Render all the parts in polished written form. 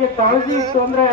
ಬಗ್ಗೆ ಕಾಳಜಿ ಇತ್ತು ಅಂದ್ರೆ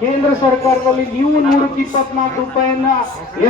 ಕೇಂದ್ರ ಸರ್ಕಾರದಲ್ಲಿ ನೀವು 124 ರೂಪಾಯಿಯನ್ನ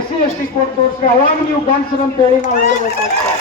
SC/ST ಕೊಟ್ಟು ತೋರಿಸ್ರೆ ಅವಾಗ ನೀವು ಗಂಡಸರು ಅಂತ ಹೇಳಿ ನಾವು ಹೇಳ್ಬೇಕಾಗ್ತದೆ.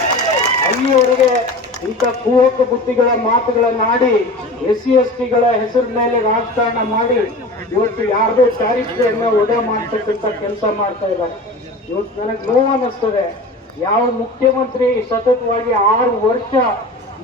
ಅಲ್ಲಿಯವರೆಗೆ ಇಂಥ ಕುಹಕ ಬುದ್ಧಿಗಳ ಮಾತುಗಳನ್ನಾಡಿ SC/STಗಳ ಹೆಸರ ಮೇಲೆ ರಾಜಕಾರಣ ಮಾಡಿ ಇವತ್ತು ಯಾರದೇ ಚಾರಿತ್ರ್ಯನ್ನ ಒಡೆ ಮಾಡ್ತಕ್ಕಂಥ ಕೆಲಸ ಮಾಡ್ತಾ ಇದ್ದಾರೆ. ಇವತ್ತು ನನಗೆ ನೋವು ಅನ್ನಿಸ್ತದೆ, ಯಾವ ಮುಖ್ಯಮಂತ್ರಿ ಸತತವಾಗಿ 6 ವರ್ಷ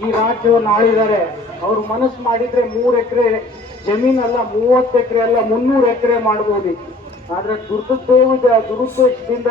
ಈ ರಾಜ್ಯವನ್ನು ಆಳಿದ್ದಾರೆ, ಅವ್ರು ಮನಸ್ಸು ಮಾಡಿದ್ರೆ 3 ಎಕರೆ ಜಮೀನಲ್ಲ, 30 ಎಕರೆ ಅಲ್ಲ, 300 ಎಕರೆ ಮಾಡಬಹುದಿತ್ತು. ಆದ್ರೆ ದುರುದ್ದೇಶದಿಂದ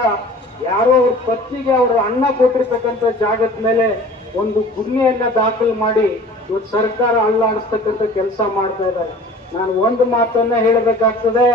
ಯಾರೋ ಅವ್ರ ಪತ್ನಿಗೆ ಅವ್ರ ಅಣ್ಣ ಕೊಟ್ಟಿರ್ತಕ್ಕಂಥ ಜಾಗದ ಮೇಲೆ ಒಂದು ಗುನ್ನೆಯನ್ನ ದಾಖಲು ಮಾಡಿ ಇವತ್ತು ಸರ್ಕಾರ ಅಲ್ಲಾಡಿಸ್ತಕ್ಕಂಥ ಕೆಲಸ ಮಾಡ್ತಾ ಇದ್ದಾರೆ. ನಾನು ಒಂದು ಮಾತನ್ನ ಹೇಳಬೇಕಾಗ್ತದೆ,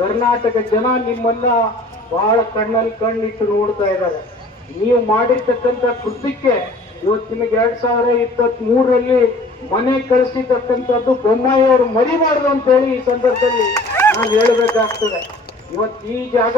ಕರ್ನಾಟಕ ಜನ ನಿಮ್ಮನ್ನ ಬಹಳ ಕಣ್ಣಲ್ಲಿ ಕಣ್ಣಿಟ್ಟು ನೋಡ್ತಾ ಇದ್ದಾರೆ. ನೀವು ಮಾಡಿರ್ತಕ್ಕಂಥ ಕೃತ್ಯಕ್ಕೆ ಇವತ್ತು ನಿಮಗೆ 2023ರಲ್ಲಿ ಮನೆ ಕಳಿಸಿರ್ತಕ್ಕಂಥದ್ದು ಬೊಮ್ಮಾಯಿ ಅವರು ಮರಿಬಾರ್ದು ಅಂತ ಹೇಳಿ ಈ ಸಂದರ್ಭದಲ್ಲಿ ನಾನು ಹೇಳಬೇಕಾಗ್ತದೆ. ಇವತ್ತು ಈ ಜಾಗ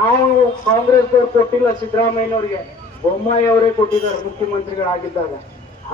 ನಾವು ಕಾಂಗ್ರೆಸ್ದವ್ರು ಕೊಟ್ಟಿಲ್ಲ, ಸಿದ್ದರಾಮಯ್ಯನವ್ರಿಗೆ ಬೊಮ್ಮಾಯಿ ಅವರೇ ಕೊಟ್ಟಿದ್ದಾರೆ ಮುಖ್ಯಮಂತ್ರಿಗಳಾಗಿದ್ದಾಗ.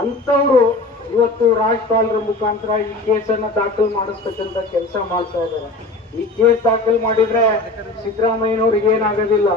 ಅಂಥವ್ರು ಇವತ್ತು ರಾಜ್ಯಪಾಲರ ಮುಖಾಂತರ ಈ ಕೇಸನ್ನ ದಾಖಲು ಮಾಡಿಸ್ತಕ್ಕಂಥ ಕೆಲಸ ಮಾಡ್ತಾ ಇದ್ದಾರೆ. ಈ ಕೇಸ್ ದಾಖಲು ಮಾಡಿದ್ರೆ ಸಿದ್ದರಾಮಯ್ಯನವ್ರಿಗೆ ಏನಾಗೋದಿಲ್ಲ.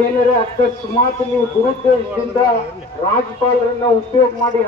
ಏನಾರೆ ಅಕಸ್ಮಾತ್ ನೀವು ದುರುದ್ದೇಶದಿಂದ ರಾಜ್ಯಪಾಲರನ್ನ ಉಪಯೋಗ ಮಾಡಿ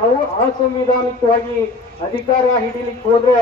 ಅಸಂವಿಧಾನಿಕವಾಗಿ ಅಧಿಕಾರ ಹಿಡಿಲಿಕ್ಕೆ ಹೋದ್ರೆ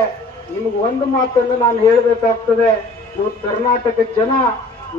ನಿಮ್ಗೆ ಒಂದು ಮಾತನ್ನು ನಾನು ಹೇಳಬೇಕಾಗ್ತದೆ. ಇವತ್ತು ಕರ್ನಾಟಕ ಜನ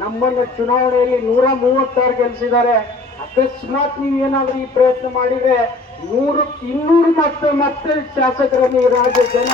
ನಮ್ಮನ್ನ ಚುನಾವಣೆಯಲ್ಲಿ 136 ಗೆಲ್ಲಿಸಿದ್ದಾರೆ. ಅಕಸ್ಮಾತ್ ನೀವೇನಾದ್ರೂ ಈ ಪ್ರಯತ್ನ ಮಾಡಿದ್ರೆ 100-200 ಮತ್ತೆ ಶಾಸಕರನ್ನು ಈ ರಾಜ್ಯ ಜನ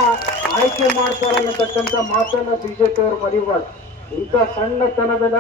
ಆಯ್ಕೆ ಮಾಡ್ತಾರೆ ಅನ್ನತಕ್ಕಂಥ ಮಾತನ್ನ ಬಿಜೆಪಿ ಅವರು ಮರಿಬಾರ್ದು. ಇಂಥ ಸಣ್ಣತನದ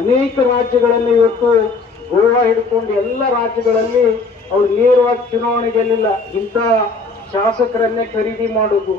ಅನೇಕ ರಾಜ್ಯಗಳಲ್ಲಿ ಇವತ್ತು ಗೋವಾ ಹಿಡ್ಕೊಂಡು ಎಲ್ಲ ರಾಜ್ಯಗಳಲ್ಲಿ ಅವ್ರು ನೇರವಾಗಿ ಚುನಾವಣೆ ಗೆಲ್ಲಿಲ್ಲ. ಇಂಥ ಶಾಸಕರನ್ನೇ ಖರೀದಿ ಮಾಡೋದು,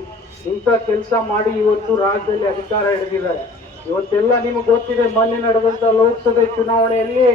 ಇಂಥ ಕೆಲಸ ಮಾಡಿ ಇವತ್ತು ರಾಜ್ಯದಲ್ಲಿ ಅಧಿಕಾರ ಹಿಡಿದಿದ್ದಾರೆ. ಇವತ್ತೆಲ್ಲ ನಿಮಗೆ ಗೊತ್ತಿದೆ, ಮೊನ್ನೆ ನಡೆದಂತ ಲೋಕಸಭೆ ಚುನಾವಣೆಯಲ್ಲಿ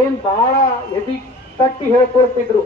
ಏನ್ ಬಹಳ ಎದಿ ತಟ್ಟಿ ಹೇಳ್ಕೊಳ್ತಿದ್ರು,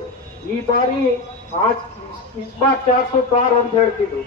ಈ ಬಾರಿ ಇಸ್ ಬಾರ್ 400 ಪಾರ್ ಅಂತ ಹೇಳ್ತಿದ್ರು,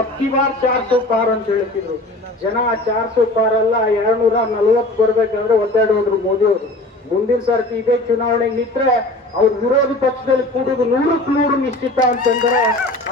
ಅಬ್ಕಿ ಬಾರ್ 400 ಪಾರ್ ಅಂತ ಹೇಳ್ತಿದ್ರು. ಜನ 400 ಪಾರ್ ಅಲ್ಲ 240 ಬರ್ಬೇಕಾದ್ರೆ ಒದ್ದಾಡೋದ್ರು ಮೋದಿ ಅವರು. ಮುಂದಿನ ಸರ್ತಿ ಇದೇ ಚುನಾವಣೆಗೆ ನಿಂತ್ರೆ ಅವ್ರ ವಿರೋಧ ಪಕ್ಷದಲ್ಲಿ ಕೂಡುದು 100ಕ್ಕೆ 100 ನಿಶ್ಚಿತ ಅಂತಂದ್ರೆ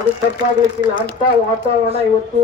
ಅದು ತಪ್ಪಾಗ್ಲಿಕ್ಕಿಲ್ಲ. ಅಂತ ವಾತಾವರಣ ಇವತ್ತು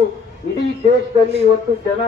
ಇಡೀ ದೇಶದಲ್ಲಿ ಇವತ್ತು ಜನ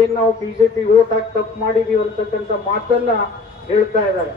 ಏನ್ ನಾವು ಬಿಜೆಪಿ ಓಟ್ ಹಾಕಿ ತಪ್ಪು ಮಾಡಿದೀವಿ ಅಂತಕ್ಕಂಥ ಮಾತನ್ನ ಹೇಳ್ತಾ ಇದ್ದಾರೆ.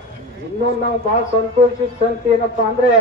ಇನ್ನೊಂದು ನಾವು ಬಹಳ ಸಂತೋಷದ ಸಂಗತಿ ಏನಪ್ಪಾ ಅಂದ್ರೆ,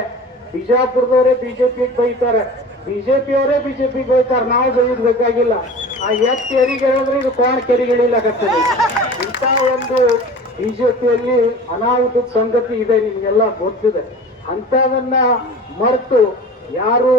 ಬಿಜಾಪುರದವರೇ ಬಿಜೆಪಿ ಬೈತಾರೆ, ಬಿಜೆಪಿ ಅವರೇ ಬಿಜೆಪಿ ಬೈತಾರೆ, ನಾವು ಬೈದ್ ಬೇಕಾಗಿಲ್ಲ. ಆ ಎತ್ ಕೆರಿಗೆ ಹೇಳಿದ್ರೆ ಇದು ಕೋಣ ಕೆರಿಗೆ ಇಳಿಲಾಗತ್ತದೆ. ಇಂಥ ಒಂದು ಬಿಜೆಪಿಯಲ್ಲಿ ಅನಾಹುತದ ಸಂಗತಿ ಇದೆ, ನಿಮ್ಗೆಲ್ಲ ಗೊತ್ತಿದೆ. ಅಂತದನ್ನ ಮರೆತು ಯಾರು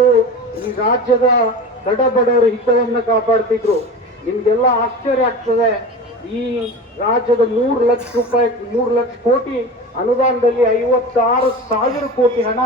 ಈ ರಾಜ್ಯದ ಬಡವರ ಹಿತವನ್ನ ಕಾಪಾಡ್ತಿದ್ರು, ನಿಮ್ಗೆಲ್ಲ ಆಶ್ಚರ್ಯ ಆಗ್ತದೆ. ಈ ರಾಜ್ಯದ 3 ಲಕ್ಷ ರೂಪಾಯಿ 3 ಲಕ್ಷ ಕೋಟಿ ಅನುದಾನದಲ್ಲಿ 56,000 ಕೋಟಿ ಹಣ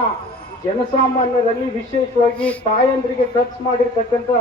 ಜನಸಾಮಾನ್ಯರಲ್ಲಿ ವಿಶೇಷವಾಗಿ ತಾಯಂದ್ರಿಗೆ ಖರ್ಚು ಮಾಡಿರ್ತಕ್ಕಂಥ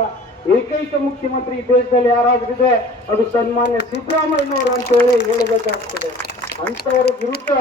ಏಕೈಕ ಮುಖ್ಯಮಂತ್ರಿ ಈ ದೇಶದಲ್ಲಿ ಯಾರಾದ್ರಿದೆ ಅದು ಸನ್ಮಾನ್ಯ ಸಿದ್ದರಾಮಯ್ಯನವರು ಅಂತ ಹೇಳಿ ಹೇಳಬೇಕಾಗ್ತದೆ. ಅಂತವರ ವಿರುದ್ಧ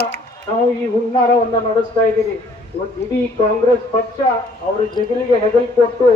ನಾವು ಈ ಹುನ್ನಾರವನ್ನ ನಡೆಸ್ತಾ ಇದ್ದೀವಿ. ಇವತ್ತು ಇಡೀ ಕಾಂಗ್ರೆಸ್ ಪಕ್ಷ ಅವರ ಜಗಲಿಗೆ ಹೆಗಲು ಕೊಟ್ಟು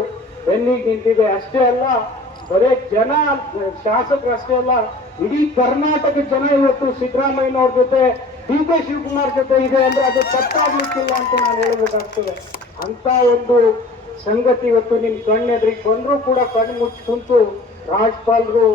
ಬೆನ್ನಿಗೆ ನಿಂತಿದೆ. ಅಷ್ಟೇ ಅಲ್ಲ, ಬರೇ ಜನ ಶಾಸಕರು ಅಷ್ಟೇ ಅಲ್ಲ, ಇಡೀ ಕರ್ನಾಟಕ ಜನ ಇವತ್ತು ಸಿದ್ದರಾಮಯ್ಯನವ್ರ ಜೊತೆ DK ಶಿವಕುಮಾರ್ ಜೊತೆ ಇದೆ ಅಂದ್ರೆ ಅದು ತಪ್ಪಾಗ್ಲಿಕ್ಕಿಲ್ಲ ಅಂತ ನಾನು ಹೇಳಬೇಕಾಗ್ತದೆ. ಅಂತ ಒಂದು ಸಂಗತಿ ಇವತ್ತು ನಿಮ್ ಕಣ್ಣೆದ್ರಿಗೆ ಬಂದ್ರು ಕೂಡ ಕಣ್ಣು ಮುಚ್ಚಿ ಕುಂತು ರಾಜ್ಯಪಾಲರು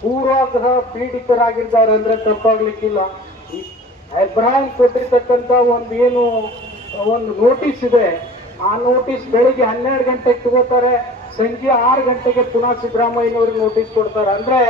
ಪೂರ್ವಾಗ್ರಹ ಪೀಡಿತರಾಗಿದ್ದಾರೆ ಅಂದ್ರೆ ತಪ್ಪಾಗ್ಲಿಕ್ಕಿಲ್ಲ. ಅಬ್ರಾಹಿಂ ಕೊಟ್ಟಿರ್ತಕ್ಕಂಥ ಒಂದು ನೋಟಿಸ್ ಇದೆ. ಆ ನೋಟಿಸ್ ಬೆಳಿಗ್ಗೆ 12 ಗಂಟೆಗೆ ತಗೋತಾರೆ, ಸಂಜೆ 6 ಗಂಟೆಗೆ ಪುನಃ ಸಿದ್ದರಾಮಯ್ಯನವ್ರಿಗೆ ನೋಟಿಸ್ ಕೊಡ್ತಾರೆ. ಅಂದ್ರೆ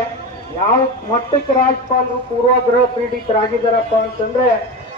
ಯಾವ ಮಟ್ಟಕ್ಕೆ ರಾಜ್ಯಪಾಲರು ಪೂರ್ವಾಗ್ರಹ ಪೀಡಿತರಾಗಿದ್ದಾರಪ್ಪ ಅಂತಂದ್ರೆ,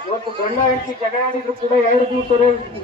ಇವತ್ತು ಗಂಡ ಹೆಂಡತಿ ಜಗಳಾಡಿದ್ರು ಕೂಡ 2 ದಿವಸ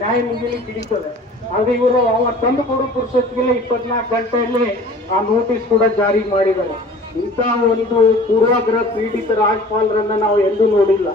ನ್ಯಾಯ ಮುಗಿಲಿಕ್ಕೆ ಹಿಡಿತದೆ. ಆದ್ರೆ ಇವರು ಅವ ತಂದು ಕೊಡೋ ಪುರುಷತ್ಗೆಲ್ಲ 24 ಗಂಟೆಯಲ್ಲಿ ಆ ನೋಟಿಸ್ ಕೂಡ ಜಾರಿ ಮಾಡಿದ್ದಾರೆ. ಇಂಥ ಒಂದು ಪೂರ್ವಾಗ್ರಹ ಪೀಡಿತ ರಾಜ್ಯಪಾಲರನ್ನ ನಾವು ಎಂದೂ ನೋಡಿಲ್ಲ.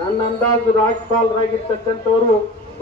ನನ್ನ ಅಂದಾಜು ರಾಜ್ಯಪಾಲರಾಗಿರ್ತಕ್ಕಂಥವರು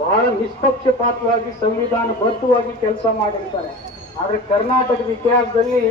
ಬಹಳ ನಿಷ್ಪಕ್ಷಪಾತವಾಗಿ ಸಂವಿಧಾನಬದ್ಧವಾಗಿ ಕೆಲಸ ಮಾಡಿರ್ತಾರೆ. ಆದ್ರೆ ಕರ್ನಾಟಕದ ಇತಿಹಾಸದಲ್ಲಿ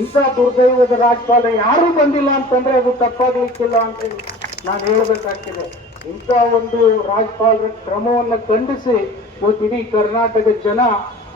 ಇಂಥ ದುರ್ದೈವದ ರಾಜ್ಯಪಾಲ ಯಾರೂ ಬಂದಿಲ್ಲ ಅಂತಂದ್ರೆ ಅದು ತಪ್ಪಾಗ್ಲಿಕ್ಕಿಲ್ಲ ಅಂತ ನಾನು ಹೇಳಬೇಕಾಗ್ತದೆ. ಇಂಥ ಒಂದು ರಾಜ್ಯಪಾಲರ ಕ್ರಮವನ್ನು ಖಂಡಿಸಿ ಇವತ್ತು ಇಡೀ ಕರ್ನಾಟಕದ ಜನ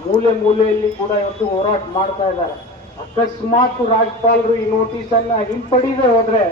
ಮೂಲೆ ಮೂಲೆಯಲ್ಲಿ ಕೂಡ ಇವತ್ತು ಹೋರಾಟ ಮಾಡ್ತಾ ಇದ್ದಾರೆ. ಅಕಸ್ಮಾತ್ ರಾಜ್ಯಪಾಲರು ಈ ನೋಟಿಸನ್ನ ಹಿಂಪಡೆಯದೆ ಹೋದ್ರೆ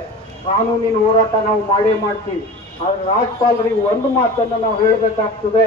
ಕಾನೂನಿನ ಹೋರಾಟ ನಾವು ಮಾಡೇ ಮಾಡ್ತೀವಿ. ಆದ್ರೆ ರಾಜ್ಯಪಾಲರಿಗೆ ಒಂದು ಮಾತನ್ನ ನಾವು ಹೇಳಬೇಕಾಗ್ತದೆ,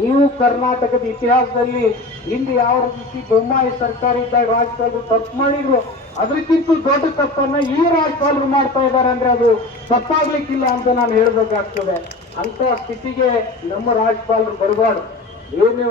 ನೀವು ಕರ್ನಾಟಕದ ಇತಿಹಾಸದಲ್ಲಿ ಹಿಂದೆ ಯಾವ ರೀತಿ ಬೊಮ್ಮಾಯಿ ಸರ್ಕಾರ ಇದ್ದಾಗ ರಾಜ್ಯಪಾಲರು ತಪ್ಪು ಮಾಡಿದ್ರು, ಅದಕ್ಕಿಂತ ದೊಡ್ಡ ತಪ್ಪನ್ನ ಈ ರಾಜ್ಯಪಾಲರು ಮಾಡ್ತಾ ಇದ್ದಾರೆ ಅಂದ್ರೆ ಅದು ತಪ್ಪಾಗ್ಲಿಕ್ಕಿಲ್ಲ ಅಂತ ನಾನು ಹೇಳ್ಬೇಕಾಗ್ತದೆ. ಅಂತ ಸ್ಥಿತಿಗೆ ನಮ್ಮ ರಾಜ್ಯಪಾಲರು ಬರಬಾರ್ದು. ಏನು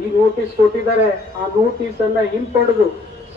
ಈ ನೋಟಿಸ್ ಕೊಟ್ಟಿದ್ದಾರೆ, ಆ ನೋಟಿಸ್ ಅನ್ನ ಹಿಂಪಡೆದು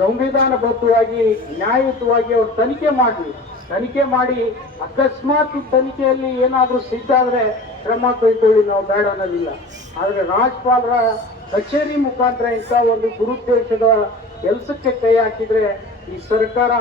ಸಂವಿಧಾನಬದ್ಧವಾಗಿ ನ್ಯಾಯಯುತವಾಗಿ ಅವ್ರು ತನಿಖೆ ಮಾಡಿ ಅಕಸ್ಮಾತ್ ತನಿಖೆಯಲ್ಲಿ ಏನಾದ್ರೂ ಸಿದ್ಧ ಆದ್ರೆ ಕ್ರಮ ಕೈಗೊಳ್ಳಿ, ನಾವು ಬೇಡ ಅನ್ನೋದಿಲ್ಲ. ಆದ್ರೆ ರಾಜ್ಯಪಾಲರ ಕಚೇರಿ ಮುಖಾಂತರ ಇಂಥ ಒಂದು ದುರುದ್ದೇಶದ ಕೆಲಸಕ್ಕೆ ಕೈ ಹಾಕಿದ್ರೆ ಈ ಸರ್ಕಾರ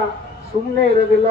ಸುಮ್ಮನೆ ಇರೋದಿಲ್ಲ,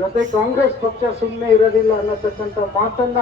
ಜೊತೆ ಕಾಂಗ್ರೆಸ್ ಪಕ್ಷ ಸುಮ್ಮನೆ ಇರೋದಿಲ್ಲ ಅನ್ನತಕ್ಕಂಥ ಮಾತನ್ನ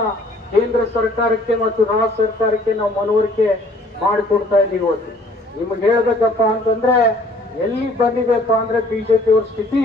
ಕೇಂದ್ರ ಸರ್ಕಾರಕ್ಕೆ ಮತ್ತು ರಾಜ್ಯ ಸರ್ಕಾರಕ್ಕೆ ನಾವು ಮನವರಿಕೆ ಮಾಡಿಕೊಡ್ತಾ ಇದ್ದೀವಿ. ಇವತ್ತು ನಿಮ್ಗೆ ಹೇಳ್ಬೇಕಪ್ಪ ಅಂತಂದ್ರೆ ಎಲ್ಲಿ ಬಂದಿದೆಪ್ಪ ಅಂದ್ರೆ ಬಿಜೆಪಿ ಅವ್ರ ಸ್ಥಿತಿ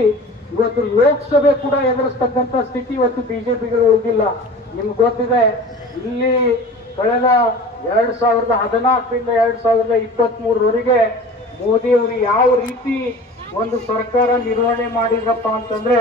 ಇವತ್ತು ಲೋಕಸಭೆ ಕೂಡ ಎದುರಿಸ್ತಕ್ಕಂಥ ಸ್ಥಿತಿ ಇವತ್ತು ಬಿಜೆಪಿಗೆ ಉಳಿದಿಲ್ಲ. ನಿಮ್ಗೆ ಗೊತ್ತಿದೆ, ಇಲ್ಲಿ ಕಳೆದ 2014ರಿಂದ 2023ವರೆಗೆ ಮೋದಿ ಅವರು ಯಾವ ರೀತಿ ಒಂದು ಸರ್ಕಾರ ನಿರ್ವಹಣೆ ಮಾಡಿದ್ರಪ್ಪ ಅಂತಂದ್ರೆ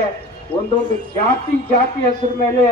ಒಂದೊಂದು ಜಾತಿ ಹೆಸರ ಮೇಲೆ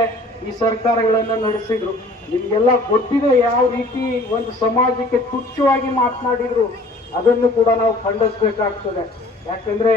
ಈ ಸರ್ಕಾರಗಳನ್ನ ನಡೆಸಿದ್ರು. ನಿಮ್ಗೆಲ್ಲ ಗೊತ್ತಿದೆ ಯಾವ ರೀತಿ ಒಂದು ಸಮಾಜಕ್ಕೆ ತುಚ್ಛವಾಗಿ ಮಾತನಾಡಿದ್ರು. ಅದನ್ನು ಕೂಡ ನಾವು ಖಂಡಿಸಬೇಕಾಗ್ತದೆ. ಯಾಕಂದ್ರೆ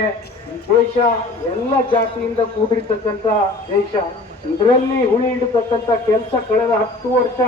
ಈ ದೇಶ ಎಲ್ಲ ಜಾತಿಯಿಂದ ಕೂಡಿರ್ತಕ್ಕಂಥ ದೇಶ. ಇದರಲ್ಲಿ ಹುಳಿ ಹಿಡಿತಕ್ಕಂಥ ಕೆಲಸ ಕಳೆದ 10 ವರ್ಷ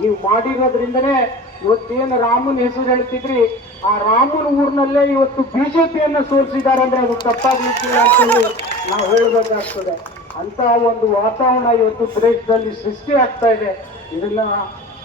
ನೀವು ಮಾಡಿರೋದ್ರಿಂದನೇ ಇವತ್ತೇನು ರಾಮನ ಹೆಸರು ಹೇಳ್ತಿದ್ರಿ, ಆ ರಾಮನ ಊರಿನಲ್ಲೇ ಇವತ್ತು ಬಿಜೆಪಿಯನ್ನ ಸೋಲಿಸಿದ್ದಾರೆ ಅಂದ್ರೆ ಅದು ತಪ್ಪಾಗ್ಲಿಕ್ಕಿಲ್ಲ ಅಂತೇಳಿ ನಾವು ಹೇಳಬೇಕಾಗ್ತದೆ. ಅಂತ ಒಂದು ವಾತಾವರಣ ಇವತ್ತು ದೇಶದಲ್ಲಿ ಸೃಷ್ಟಿ ಆಗ್ತಾ ಇದೆ. ಇದನ್ನ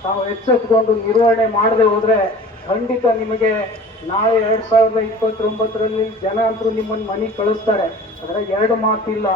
ನಾವು ಎಚ್ಚೆತ್ತುಕೊಂಡು ನಿರ್ವಹಣೆ ಮಾಡದೆ ಹೋದ್ರೆ ಖಂಡಿತ ನಿಮಗೆ ನಾಳೆ 2029ರಲ್ಲಿ ಜನ ಅಂತೂ ನಿಮ್ಮನ್ನು ಮನೆಗೆ ಕಳಿಸ್ತಾರೆ. ಅದ್ರಾಗ ಎರಡು ಮಾತಿಲ್ಲ.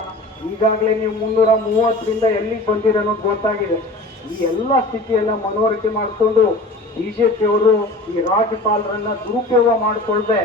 ಈಗಾಗಲೇ ನೀವು 330ರಿಂದ ಎಲ್ಲಿಗೆ ಬಂದಿರ ಅನ್ನೋದು ಗೊತ್ತಾಗಿದೆ. ಈ ಎಲ್ಲ ಸ್ಥಿತಿಯನ್ನ ಮನವರಿಕೆ ಮಾಡಿಕೊಂಡು ಬಿಜೆಪಿಯವರು ಈ ರಾಜ್ಯಪಾಲರನ್ನ ದುರುಪಯೋಗ ಮಾಡಿಕೊಳ್ಳದೆ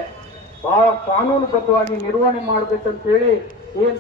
ಬಹಳ ಕಾನೂನುಬದ್ಧವಾಗಿ ನಿರ್ವಹಣೆ ಮಾಡ್ಬೇಕಂತೇಳಿ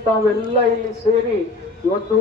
ತಾವೆಲ್ಲ ಇಲ್ಲಿ ಸೇರಿ ಇವತ್ತು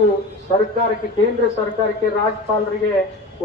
ಸರ್ಕಾರಕ್ಕೆ, ಕೇಂದ್ರ ಸರ್ಕಾರಕ್ಕೆ, ರಾಜ್ಯಪಾಲರಿಗೆ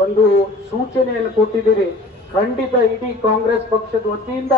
ಒಂದು ಸೂಚನೆಯನ್ನು ಕೊಟ್ಟಿದ್ದೀರಿ. ಖಂಡಿತ ಇಡೀ ಕಾಂಗ್ರೆಸ್ ಪಕ್ಷದ ವತಿಯಿಂದ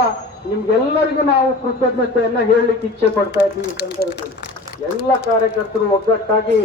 ನಿಮ್ಗೆಲ್ಲರಿಗೂ ನಾವು ಕೃತಜ್ಞತೆಯನ್ನ ಹೇಳಲಿಕ್ಕೆ ಇಚ್ಛೆ ಪಡ್ತಾ ಇದ್ದೀವಿ. ಈ ಸಂದರ್ಭದಲ್ಲಿ ಎಲ್ಲ ಕಾರ್ಯಕರ್ತರು ಒಗ್ಗಟ್ಟಾಗಿ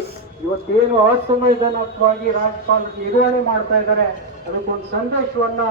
ಇವತ್ತೇನು ಅಸಂವಿಧಾನಾತ್ಮಕವಾಗಿ ರಾಜ್ಯಪಾಲರು ನಿರ್ವಹಣೆ ಮಾಡ್ತಾ ಇದ್ದಾರೆ ಅದಕ್ಕೊಂದು ಸಂದೇಶವನ್ನ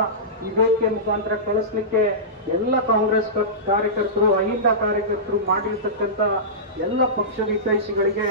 ಈ ವೇದಿಕೆ ಮುಖಾಂತರ ಕಳಿಸ್ಲಿಕ್ಕೆ ಎಲ್ಲ ಕಾಂಗ್ರೆಸ್ ಕಾರ್ಯಕರ್ತರು, ಅಹಿಂದ ಕಾರ್ಯಕರ್ತರು ಮಾಡಿರ್ತಕ್ಕಂಥ ಎಲ್ಲ ಪಕ್ಷದ ಹಿತೈಷಿಗಳಿಗೆ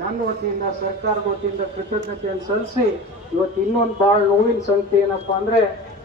ನನ್ನ ವತಿಯಿಂದ, ಸರ್ಕಾರದ ವತಿಯಿಂದ ಕೃತಜ್ಞತೆಯನ್ನು ಸಲ್ಲಿಸಿ ಇವತ್ತು ಇನ್ನೊಂದು ಬಹಳ ನೋವಿನ ಸಂಖ್ಯೆ ಏನಪ್ಪಾ ಅಂದ್ರೆ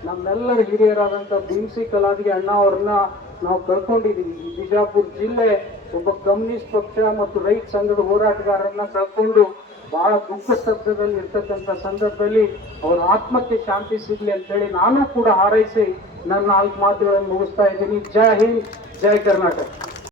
ನಮ್ಮೆಲ್ಲರ ಹಿರಿಯರಾದಂಥ ಭೀಮ್ಸಿ ಕಲಾದಿಗೆ ಅಣ್ಣ ಅವ್ರನ್ನ ನಾವು ಕಳ್ಕೊಂಡಿದ್ದೀವಿ. ಈ ಬಿಜಾಪುರ ಜಿಲ್ಲೆ ಒಬ್ಬ ಕಮ್ಯುನಿಸ್ಟ್ ಪಕ್ಷ ಮತ್ತು ರೈತ ಸಂಘದ ಹೋರಾಟಗಾರರನ್ನ ಕಳ್ಕೊಂಡು ಬಹಳ ದುಃಖ ಸ್ತಬ್ಧದಲ್ಲಿ ಇರ್ತಕ್ಕಂಥ ಸಂದರ್ಭದಲ್ಲಿ ಅವರ ಆತ್ಮಕ್ಕೆ ಶಾಂತಿ ಸಿಗ್ಲಿ ಅಂತೇಳಿ ನಾನು ಕೂಡ ಹಾರೈಸಿ ನನ್ನ 4 ಮಾತುಗಳನ್ನು ಮುಗಿಸ್ತಾ ಇದ್ದೀನಿ. ಜೈ ಹಿಂದ್, ಜೈ ಕರ್ನಾಟಕ.